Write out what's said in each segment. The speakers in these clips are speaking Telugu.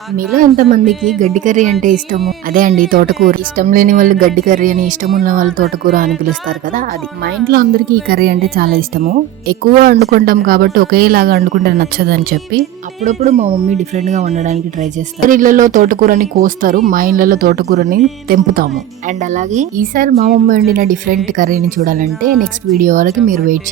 మీలో ఎంత మందికి గడ్డి కర్రీ అంటే ఇష్టము? అదే అండి తోటకూర. ఇష్టం లేని వాళ్ళు గడ్డి కర్రీ అని, ఇష్టం ఉన్న వాళ్ళు తోటకూర అని పిలుస్తారు కదా, అది. మా ఇంట్లో అందరికి ఈ కర్రీ అంటే చాలా ఇష్టము. ఎక్కువ వండుకుంటాం కాబట్టి ఒకేలాగా వండుకుంటే నచ్చదని చెప్పి అప్పుడప్పుడు మా మమ్మీ డిఫరెంట్ గా వండడానికి ట్రై చేస్తారు. ఇళ్లలో తోటకూరని కోస్తారు, మా ఇళ్లలో తోటకూరని తెంపుతాము. అండ్ అలాగే ఈసారి మా మమ్మీ వండిన డిఫరెంట్ కర్రీని చూడాలంటే నెక్స్ట్ వీడియో వరకు మీరు వెయిట్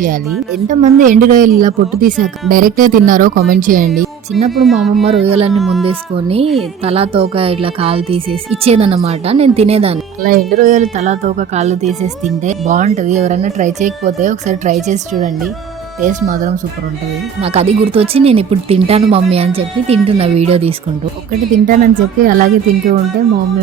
చేయాలి. ఎంత మంది ఎండు రొయ్యలు ఇలా పొట్టు తీసాక డైరెక్ట్ గా తిన్నారో కామెంట్ చేయండి. చిన్నప్పుడు మా అమ్మమ్మ రొయ్యలన్నీ ముందేసుకొని తలా తోక ఇట్లా కాలు తీసేసి ఇచ్చేదన్నమాట. నేను తినేదాన్ని. అలా ఎండు రొయ్యలు తలా తోక కాళ్ళు తీసేసి తింటే బాగుంటది. ఎవరైనా ట్రై చేయకపోతే ఒకసారి ట్రై చేసి చూడండి. టేస్ట్ మాత్రం సూపర్ ఉంటుంది. నాకు అది గుర్తొచ్చి నేను ఇప్పుడు తింటాను మమ్మీ అని చెప్పి తింటున్నా వీడియో తీసుకుంటూ. ఒక్కటి తింటానని చెప్పి అలాగే తింటూ ఉంటే మా మమ్మీ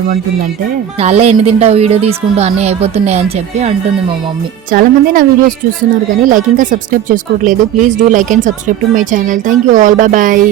ఏమంటుందంటే, చాలా ఎన్ని తింటావు వీడియో తీసుకుంటూ, అన్ని అయిపోతున్నాయి అని చెప్పి అంటుంది మా మమ్మీ. చాలా మంది నా వీడియోస్ చూస్తున్నారు కానీ లైక్ ఇంకా సబ్స్క్రైబ్ చేసుకోవట్లేదు. Please do like and subscribe to my channel. Thank you all. Bye bye.